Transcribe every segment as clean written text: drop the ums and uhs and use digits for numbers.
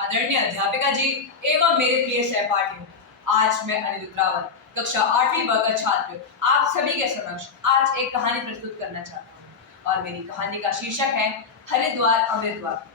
आदरणीय अध्यापिका जी एवं मेरे प्रिय सहपाठियों, आज मैं अनिल उत्तरावत कक्षा 8वीं ब का छात्र आप सभी के समक्ष आज एक कहानी प्रस्तुत करना चाहता हूँ और मेरी कहानी का शीर्षक है हरिद्वार अमृतद्वार।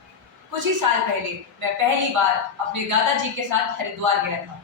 कुछ ही साल पहले मैं पहली बार अपने दादाजी के साथ हरिद्वार गया था।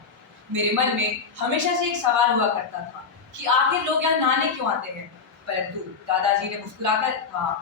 मेरे मन में हमेशा से एक सवाल हुआ करता था कि आखिर लोग यहाँ नहाने क्यों आते हैं, परंतु दादाजी ने मुस्कुराकर कहा,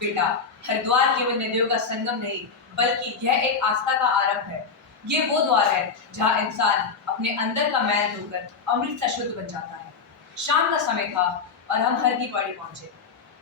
बेटा, हरिद्वार केवल नदियों का संगम नहीं बल्कि यह एक आस्था का आरंभ है। ये वो द्वार है जहाँ इंसान अपने अंदर का मैल धोकर अमृत सा शुद्ध बन जाता है। शाम का समय था और हम हर की पौड़ी पहुंचे।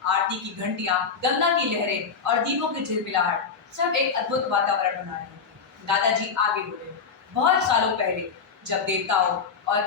आरती की घंटियां, गंगा की लहरें और दीपों की झिलमिलाहट सब एक अद्भुत वातावरण बना रहे थे। दादाजी आगे बोले, बहुत सालों पहले जब देवताओं और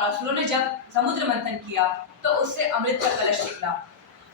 असुरों ने जब समुद्र मंथन किया तो उससे अमृत का कलश निकला।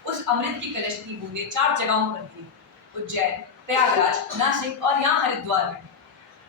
उस अमृत की कलश की बूंदें 4 जगहों पर गिरी, उज्जैन, प्रयागराज, नासिक और यहाँ हरिद्वार में।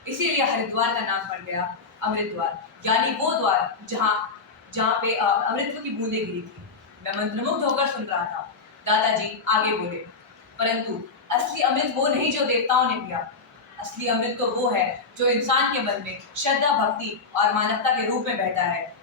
इसीलिए हरिद्वार का नाम पड़ गया अमृत द्वार, यानी वो द्वार जहाँ जहाँ पे अमृत की बूंदें गिरी थी। मैं मंत्रमुग्ध होकर सुन रहा था। दादाजी आगे बोले, परंतु असली अमृत वो नहीं जो देवताओं ने पिया। असली अमृत तो वो है जो इंसान के मन में श्रद्धा, भक्ति और मानवता के रूप में बहता है।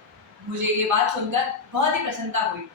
मुझे ये बात सुनकर बहुत ही प्रसन्नता हुई।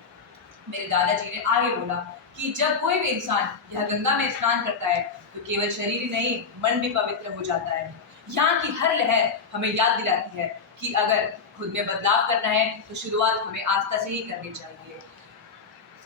मेरे दादाजी ने आगे बोला कि जब कोई भी इंसान यह गंगा में स्नान करता है तो केवल शरीर ही नहीं, मन भी पवित्र हो जाता है। यहाँ की हर लहर हमें याद दिलाती है कि अगर खुद में बदलाव करना है तो शुरुआत हमें आस्था से ही करनी चाहिए।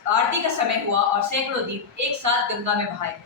आरती का समय हुआ और सैकड़ों दीप एक साथ गंगा में बहाए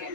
गए।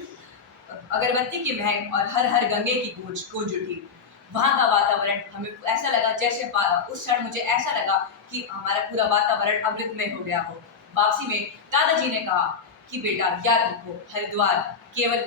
अगरबत्ती की महक और हर हर गंगे की गूंज उठी। वहाँ का वातावरण हमें ऐसा लगा जैसे उस क्षण मुझे ऐसा लगा कि हमारा पूरा वातावरण अमृतमय हो गया हो। वापसी में दादाजी ने कहा कि बेटा, याद रखो, हरिद्वार केवल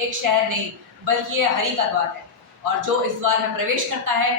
एक शहर नहीं बल्कि यह हरि का द्वार है और जो इस द्वार में प्रवेश करता है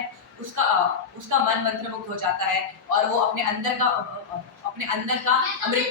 उसका मन मंत्रमुग्ध हो जाता है और वो अपने अंदर का अमृत